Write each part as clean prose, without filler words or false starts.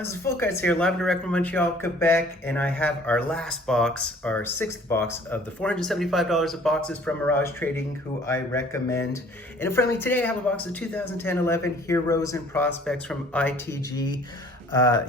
guys, it's Full Guys here, live and direct from Montreal, Quebec, and I have our last box, our sixth box of the $475 of boxes from Miraj Trading, who I recommend. And in front of me today, I have a box of 2010-11 Heroes and Prospects from ITG.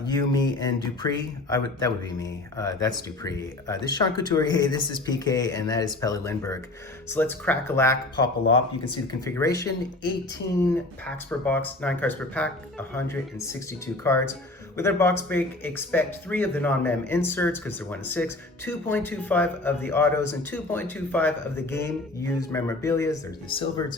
You, me, and Dupree. That would be me. That's Dupree. This is Sean Couturier, this is PK, and that is Pelle Lindbergh. So let's crack-a-lack, pop-a-lop. You can see the configuration, 18 packs per box, 9 cards per pack, 162 cards. With our box break, expect 3 of the non-mem inserts, because they're 1 to 6, 2.25 of the autos, and 2.25 of the game-used memorabilia. There's the silvers,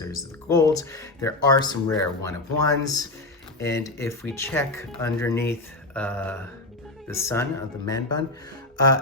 there's the golds. There are some rare 1-of-1s. And if we check underneath the sun of the man bun,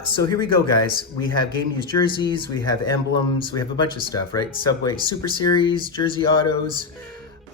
so here we go, guys. We have game-used jerseys, we have emblems, we have a bunch of stuff, right? Subway Super Series, jersey autos,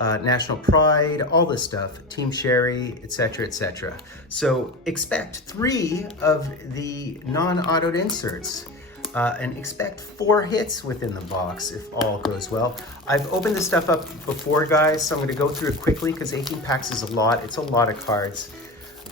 National Pride, all this stuff, Team Sherry, etc., etc. So expect 3 of the non-autoed inserts. And expect 4 hits within the box if all goes well. I've opened this stuff up before, guys, so I'm going to go through it quickly because 18 packs is a lot. It's a lot of cards.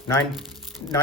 9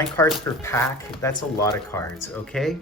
cards per pack. That's a lot of cards. Okay.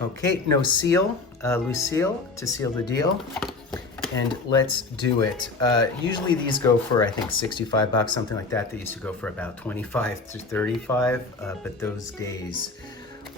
Okay. No seal, Lucille to seal the deal. And let's do it. Usually these go for, I think, 65 bucks, something like that. They used to go for about 25 to 35, but those days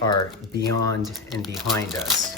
are beyond and behind us.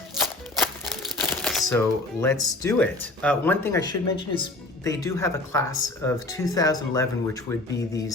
So let's do it. One thing I should mention is they do have a class of 2011, which would be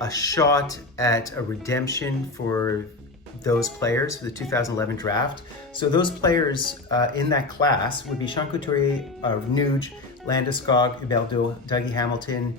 a shot at a redemption for those players for the 2011 draft. So those players in that class would be Sean Couturier, Nuge, Landeskog, Huberdeau, Dougie Hamilton,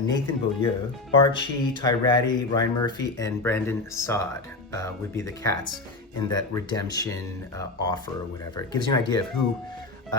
Nathan Beaulieu, Barchi, Tyrati, Ryan Murphy, and Brandon Saad would be the cats in that redemption offer or whatever. It gives you an idea of who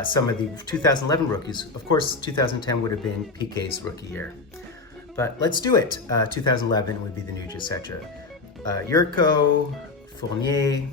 some of the 2011 rookies, of course 2010 would have been PK's rookie year. But let's do it. 2011 would be the Nuge, etc. Yurko, Fournier,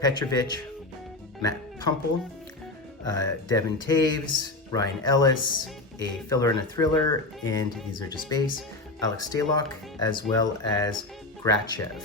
Petrovic, Matt Pumple, Devin Taves, Ryan Ellis, a filler and a thriller, and these are just base, Alex Stalock, as well as Grachev.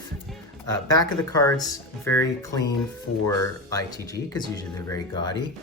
Back of the cards, very clean for ITG, because usually they're very gaudy.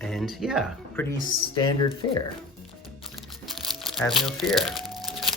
And yeah, pretty standard fare. Have no fear.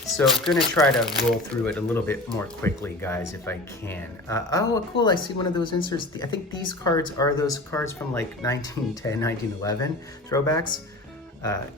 So I'm gonna try to roll through it a little bit more quickly, guys, if I can. Oh, cool, I see one of those inserts. I think these cards are those cards from like 1910, 1911 throwbacks.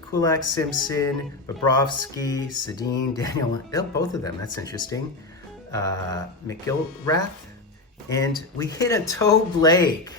Kulak, Simpson, Bobrovsky, Sedin, Daniel, oh, both of them, that's interesting. McGillrath, and we hit a Toe Blake.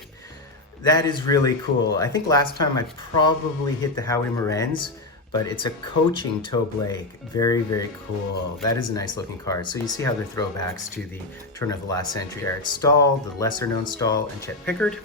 That is really cool. I think last time I probably hit the Howie Morenz, but it's a coaching Toe Blake. Very, very cool. That is a nice looking card. So you see how they're throwbacks to the turn of the last century. Garrett Stahl, the lesser known Stahl, and Chet Pickard.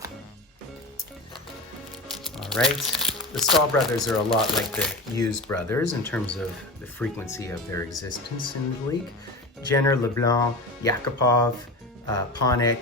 All right. The Stahl brothers are a lot like the Hughes brothers in terms of the frequency of their existence in the league. Jenner, LeBlanc, Yakupov, Panik,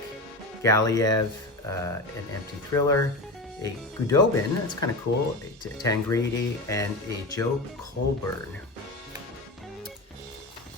Galiev, an empty thriller, a Gudobin, that's kind of cool, a Tangradi, and a Joe Colburn.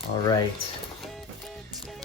All right.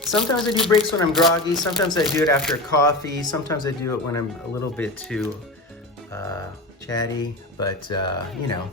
Sometimes I do breaks when I'm groggy, sometimes I do it after a coffee, sometimes I do it when I'm a little bit too chatty, but you know,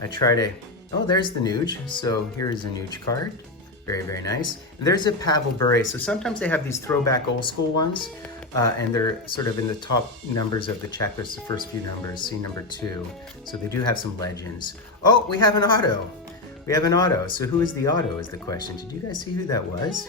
I try to, oh, there's the Nuge. So here's a Nuge card. Very, very nice. There's a Pavel Bure. So sometimes they have these throwback old school ones, and they're sort of in the top numbers of the checklist, the first few numbers, see number 2. So they do have some legends. Oh, we have an auto. We have an auto. So who is the auto is the question. Did you guys see who that was?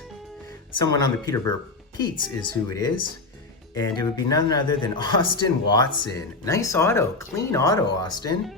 Someone on the Peterborough Pete's is who it is. And it would be none other than Austin Watson. Nice auto, clean auto, Austin.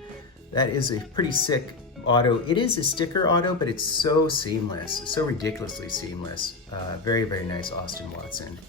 That is a pretty sick auto. It is a sticker auto, but it's so seamless, so ridiculously seamless. Very, very nice Austin Watson.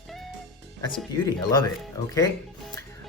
That's a beauty, I love it. Okay,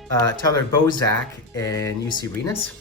Tyler Bozak and UC Renus.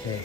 Okay.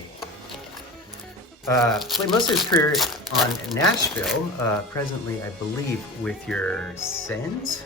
Played most of his career on Nashville, presently, I believe, with your Sens.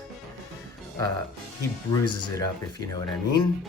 He bruises it up, if you know what I mean.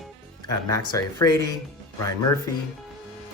Max Iafredi, Ryan Murphy.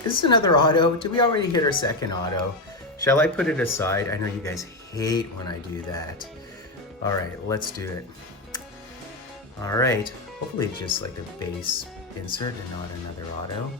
This is another auto. Did we already hit our second auto? Shall I put it aside? I know you guys hate when I do that. All right, let's do it. All right, hopefully just like a base insert and not another auto.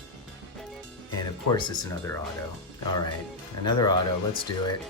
And of course it's another auto. All right, another auto, let's do it.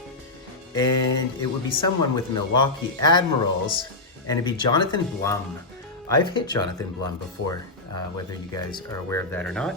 And it would be someone with Milwaukee Admirals, and it'd be Jonathan Blum. I've hit Jonathan Blum before, whether you guys are aware of that or not.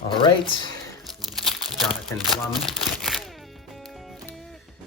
All right, Jonathan Blum.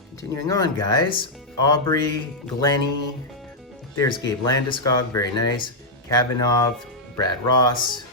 Continuing on, guys. Aubrey, Glennie, there's Gabe Landeskog, very nice. Kavanagh, Brad Ross.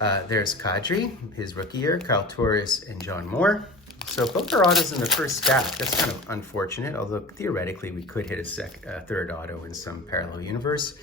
There's Kadri, his rookie year, Kyle Torres, and John Moore. So both our autos in the first stack. That's kind of unfortunate, although theoretically we could hit a third auto in some parallel universe.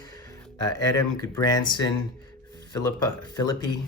Adam Goodbranson, Philippi.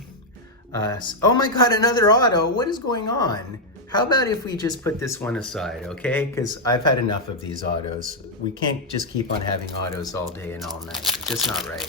Oh my God, another auto. What is going on? How about if we just put this one aside, okay? Because I've had enough of these autos. We can't just keep on having autos all day and all night. It's just not right.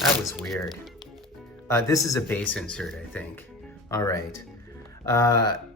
That was weird. This is a base insert, I think. All right.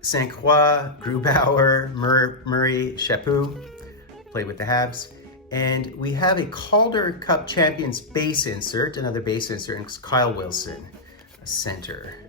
St. Croix, Grubauer, Murray, Chaput, play with the Habs. And we have a Calder Cup Champions base insert, another base insert, and it's Kyle Wilson, a center.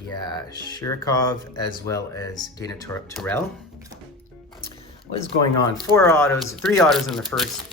Yeah, Shirkov as well as Dana Terrell. What is going on? 3 autos in the first.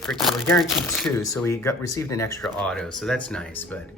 Freaking, we're guaranteed 2, so we received an extra auto, so that's nice, but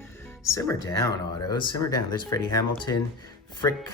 simmer down, autos, simmer down. There's Freddie Hamilton, Frick,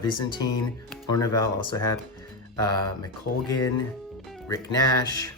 Byzantine, Orneval also have McColgan, Rick Nash,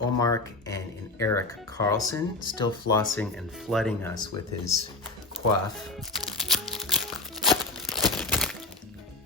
Omar, and Eric Carlson, still flossing and flooding us with his quaff.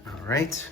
All right.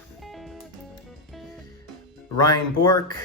Ryan Bork,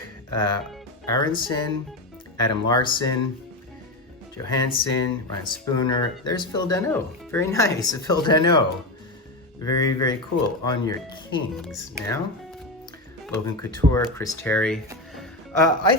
Aronson, Adam Larson, Johansson, Ryan Spooner. There's Phil Dano. Very nice, Phil Dano. Very, very cool. On your Kings now. Logan Couture, Chris Terry.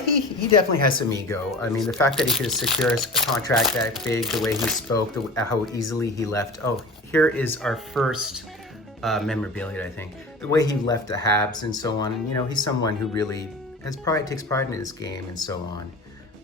He definitely has some ego. I mean, the fact that he could secure a contract that big, the way he spoke, how easily he left. Oh, here is our first memorabilia, I think. The way he left the Habs and so on. And, you know, he's someone who really takes pride in his game and so on.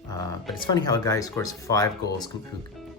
But it's funny how a guy who scores 5 goals who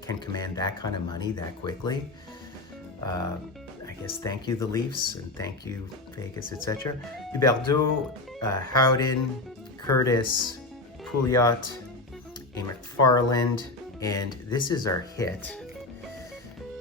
can command that kind of money that quickly. I guess thank you, the Leafs, and thank you, Vegas, etc. Huberdeau, Howden, Curtis, Pouliot, A. McFarland, and this is our hit.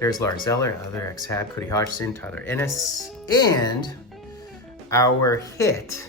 There's Lars Eller, other ex-Hab, Cody Hodgson, Tyler Ennis, and our hit.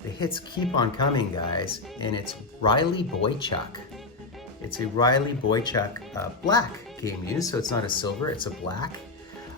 The hits keep on coming, guys, and it's Riley Boychuk. It's a Riley Boychuk black game used, so it's not a silver, it's a black.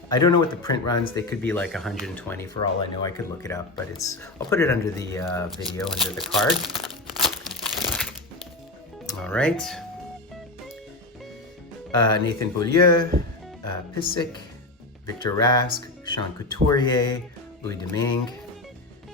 I don't know what the print runs. They could be like 120 for all I know. I could look it up, but I'll put it under the video, under the card. All right. Nathan Beaulieu, Pissick, Victor Rask, Sean Couturier, Louis Domingue,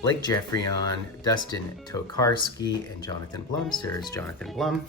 Blake Jeffrion, Dustin Tokarski, and Jonathan Blum. There's Jonathan Blum.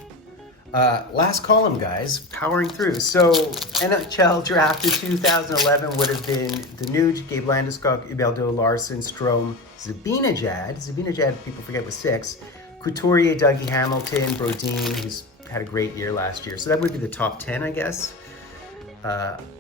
Last column, guys, powering through. So NHL drafted 2011 would have been Danuge, Gabe Landeskog, Huberdeau, Larson, Strome, Zibanejad. Zibanejad, people forget, was 6. Couturier, Dougie Hamilton, Brodin, who's had a great year last year. So that would be the top 10, I guess.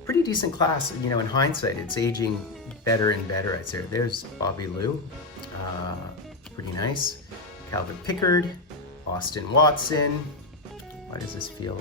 Pretty decent class. You know, in hindsight, it's aging better and better, I'd say. There's Bobby Lou. Pretty nice. Calvin Pickard, Austin Watson. Why does this feel?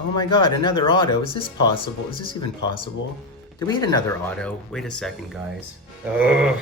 Oh my God, another auto. Is this possible? Is this even possible? Did we hit another auto? Wait a second, guys. Ugh.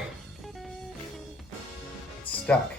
It's stuck.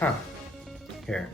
Huh. Here.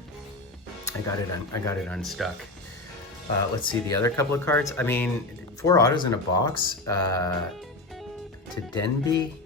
I got it unstuck. Let's see the other couple of cards. I mean, 4 autos in a box. To Denby.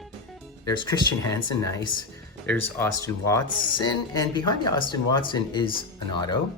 There's Christian Hansen, nice. There's Austin Watson, and behind the Austin Watson is an auto.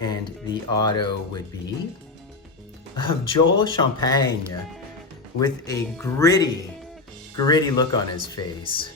And the auto would be of Joel Champagne with a gritty look on his face.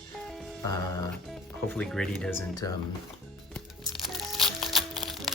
Hopefully Gritty doesn't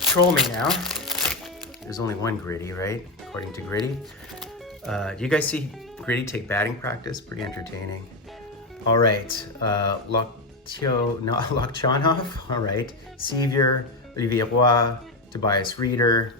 troll me now. There's only one Gritty, right? According to Gritty. Do you guys see Gritty take batting practice? Pretty entertaining. All right, Lokchanov, all right. Sevier, Olivier Roy, Tobias Reeder,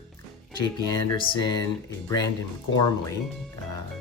JP Anderson, a Brandon Gormley,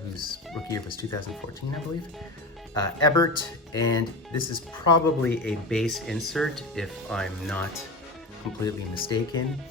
whose rookie year was 2014, I believe. Ebert, and this is probably a base insert if I'm not completely mistaken.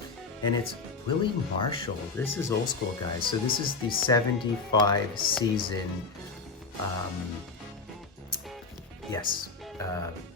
And it's Willie Marshall. This is old school, guys. So this is the 75 season,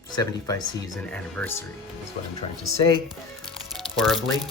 75 season anniversary is what I'm trying to say. Horribly.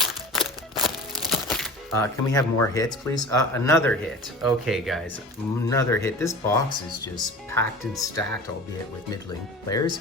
Can we have more hits, please? Another hit. Okay, guys, another hit. This box is just packed and stacked, albeit with middling players.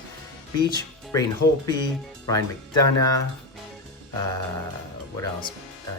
Beach, Braden Holtby, Ryan McDonough, what else?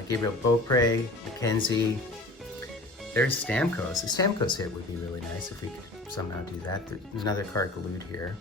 Gabriel Beaupre, McKenzie. There's Stamkos. A Stamkos hit would be really nice if we could somehow do that. There's another card glued here.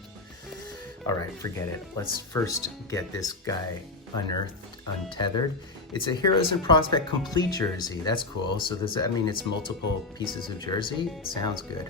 All right, forget it. Let's first get this guy unearthed, untethered. It's a Heroes and Prospect complete jersey. That's cool. So this, I mean, it's multiple pieces of jersey. It sounds good.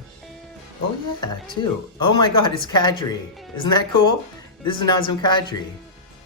Oh yeah, too. Oh my God, it's Kadri. Isn't that cool? This is Nazem Kadri.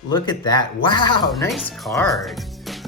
Look at that. Wow, nice card.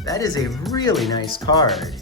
That is a really nice card.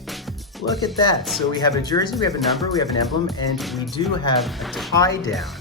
Look at that. So we have a jersey, we have a number, we have an emblem, and we do have a tie down.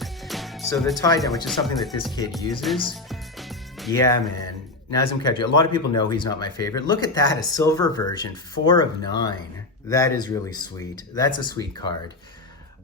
So the tie down, which is something that this kid uses. Yeah, man. Nazem Kadri, a lot of people know he's not my favorite. Look at that, a silver version, 4 of 9. That is really sweet. That's a sweet card.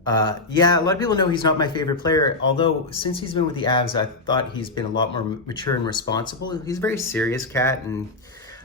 Yeah, a lot of people know he's not my favorite player, although since he's been with the Avs, I thought he's been a lot more mature and responsible. He's a very serious cat,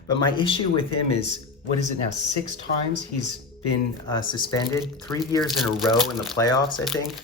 but my issue with him is, what is it now, 6 times he's been suspended, 3 years in a row in the playoffs, I think.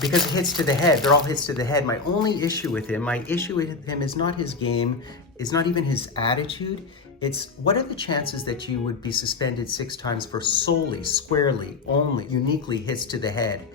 Because it hits to the head. They're all hits to the head. My only issue with him, is not his game, is not even his attitude. It's what are the chances that you would be suspended 6 times for solely, squarely, only, uniquely hits to the head?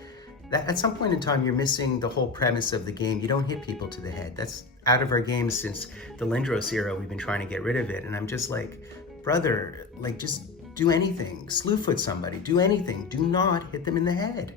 That at some point in time, you're missing the whole premise of the game. You don't hit people to the head. That's out of our game since the Lindros era. We've been trying to get rid of it. And I'm just like, brother, like just do anything. Slew foot somebody, do anything. Do not hit them in the head.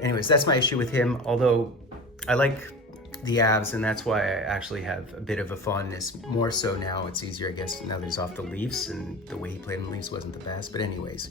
Anyways, that's my issue with him, although I like the Avs, and that's why I actually have a bit of a fondness, more so now. It's easier, I guess, now that he's off the Leafs, and the way he played in the Leafs wasn't the best. But anyways,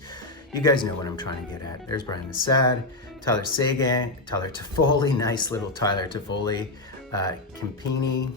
you guys know what I'm trying to get at. There's Brian Masad, Tyler Seguin, Tyler Toffoli, nice little Tyler Toffoli, Campini,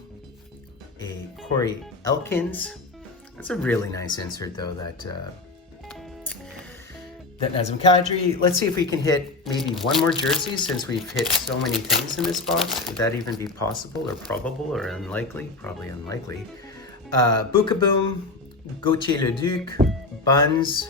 a Corey Elkins. That's a really nice insert, though, that Nazem Kadri. Let's see if we can hit maybe one more jersey since we've hit so many things in this box. Would that even be possible or probable or unlikely? Probably unlikely. Bookaboo, Gauthier Leduc, Buns.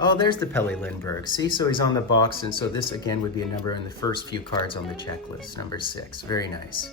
Oh, there's the Pelle Lindbergh. See, so he's on the box, and so this again would be a number in the first few cards on the checklist. Number 6, very nice.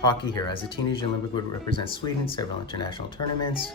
Hockey hero. As a teenager, Lindbergh would represent Sweden, several international tournaments.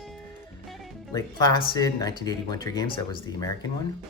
Lake Placid, 1980 Winter Games. That was the American one.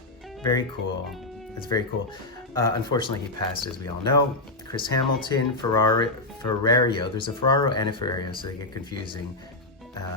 Very cool. That's very cool. Unfortunately, he passed, as we all know. Chris Hamilton, Ferrario. There's a Ferraro and a Ferrario, so they get confusing.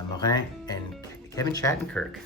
Morin and Kevin Shattenkirk.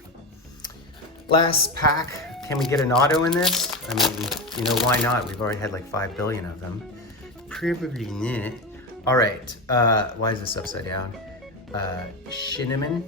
Last pack. Can we get an auto in this? I mean, you know, why not? We've already had like 5 billion of them. Probably not. All right. Why is this upside down? Shinneman.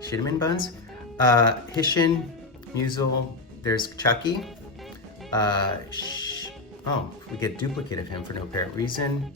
Shinneman buns. Hishin. Musil, there's Chucky. We get duplicate of him for no apparent reason.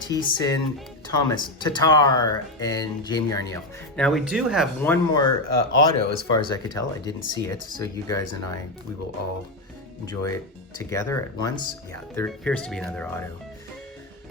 T-Sin, Thomas Tatar, and Jamie Arneal. Now we do have one more auto as far as I could tell. I didn't see it, so you guys and I, we will all enjoy it together at once. Yeah, there appears to be another auto.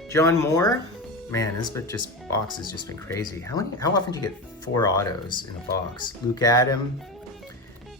John Moore, man, this box has just been crazy. How often do you get 4 autos in a box? Luke Adam,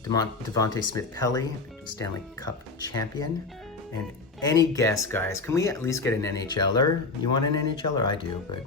Devontae Smith-Pelly, Stanley Cup champion. And any guess, guys, can we at least get an NHLer? You want an NHLer? I do, but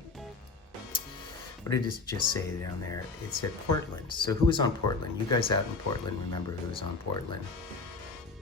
what did it just say down there? It said Portland. So who is on Portland? You guys out in Portland, remember who is on Portland.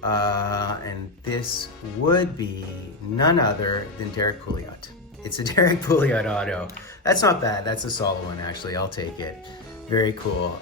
And this would be none other than Derek Pouliot. It's a Derek Pouliot auto. That's not bad. That's a solid one, actually. I'll take it. Very cool.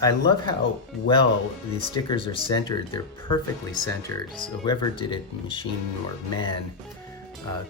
I love how well these stickers are centered. They're perfectly centered. So whoever did it, machine or man,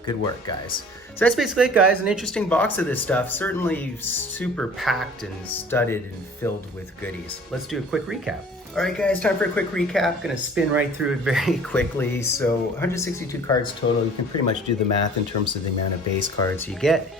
good work, guys. So that's basically it, guys. An interesting box of this stuff. Certainly super packed and studded and filled with goodies. Let's do a quick recap. All right, guys, time for a quick recap. Gonna spin right through it very quickly. So 162 cards total. You can pretty much do the math in terms of the amount of base cards you get.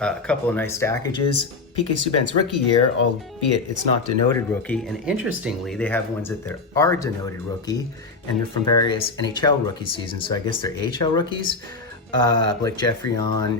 A couple of nice stackages. PK Subban's rookie year, albeit it's not denoted rookie. And interestingly, they have ones that are denoted rookie, and they're from various NHL rookie seasons. So I guess they're AHL rookies. Blake Jeffrey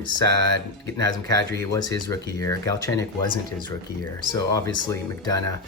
Sad, Nazem Kadri, it was his rookie year. Galchenyuk wasn't his rookie year. So obviously McDonough.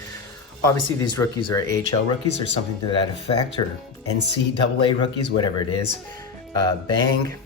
Obviously these rookies are AHL rookies or something to that effect, or NCAA rookies, whatever it is. Bang.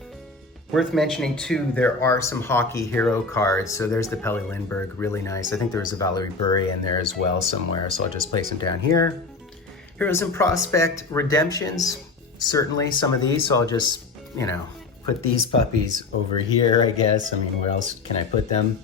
Worth mentioning too, there are some hockey hero cards. So there's the Pelle Lindbergh, really nice. I think there was a Valerie Bury in there as well somewhere. So I'll just place them down here. Heroes and Prospect redemptions, certainly some of these. So I'll just, put these puppies over here, I guess. I mean, where else can I put them?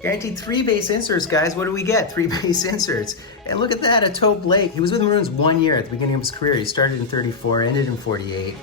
Guaranteed 3 base inserts, guys. What do we get? 3 base inserts. And look at that, a Toe Blake. He was with the Maroons 1 year at the beginning of his career. He started in 34, ended in 48.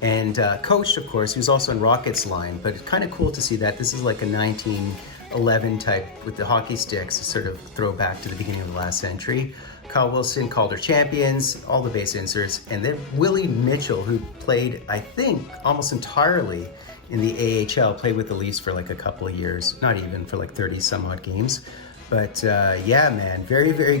And coached, of course. He was also in Rockets line, but it's kind of cool to see that. This is like a 1911 type with the hockey sticks, sort of throwback to the beginning of the last century. Kyle Wilson, Calder champions, all the base inserts. And then Willie Mitchell, who played, I think, almost entirely in the AHL, played with the Leafs for like a couple of years, not even, for like 30 some odd games. But yeah, man, very, very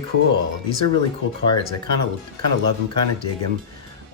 cool. These are really cool cards. I kind of love them, kind of dig them.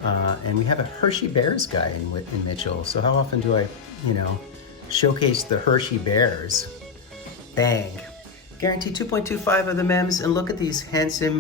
And we have a Hershey Bears guy in Mitchell. So how often do I, showcase the Hershey Bears? Bang. Guaranteed 2.25 of the mems. And look at these handsome,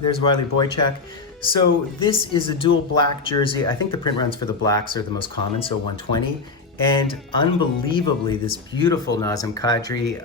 there's Riley Boychuk. So this is a dual black jersey. I think the print runs for the blacks are the most common, so 120. And unbelievably, this beautiful Nazem Kadri,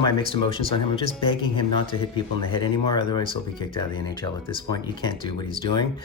my mixed emotions on him. I'm just begging him not to hit people in the head anymore. Otherwise he'll be kicked out of the NHL at this point. You can't do what he's doing.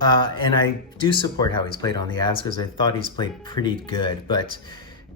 And I do support how he's played on the Avs because I thought he's played pretty good. But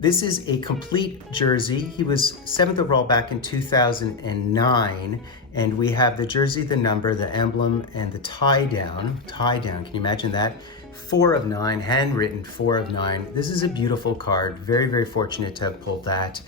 this is a complete jersey. He was 7th overall back in 2009. And we have the jersey, the number, the emblem, and the tie down. Can you imagine that? 4 of 9, handwritten 4 of 9. This is a beautiful card. Very, very fortunate to have pulled that.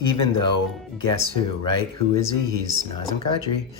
Even though, guess who, right? Who is he? He's Nazem Kadri,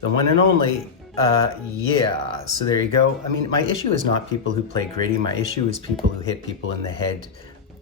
the one and only. Yeah, so there you go. I mean, my issue is not people who play gritty. My issue is people who hit people in the head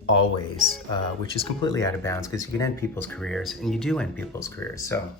always, which is completely out of bounds because you can end people's careers, and you do end people's careers. So,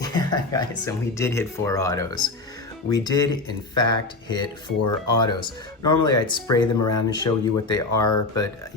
yeah, guys, and we did hit 4 autos. We did, in fact, hit 4 autos. Normally, I'd spray them around and show you what they are, but,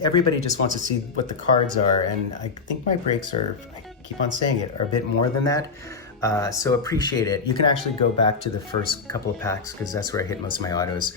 everybody just wants to see what the cards are, and I think my breaks are, I keep on saying it, are a bit more than that. So appreciate it. You can actually go back to the first couple of packs because that's where I hit most of my autos.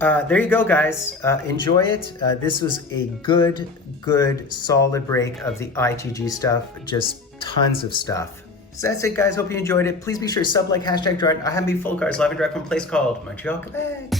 There you go, guys. Enjoy it. This was a good, solid break of the ITG stuff. Just tons of stuff. So that's it, guys. Hope you enjoyed it. Please be sure to sub, like, hashtag Jordan. I have me full cards live and direct from a place called Montreal, Quebec.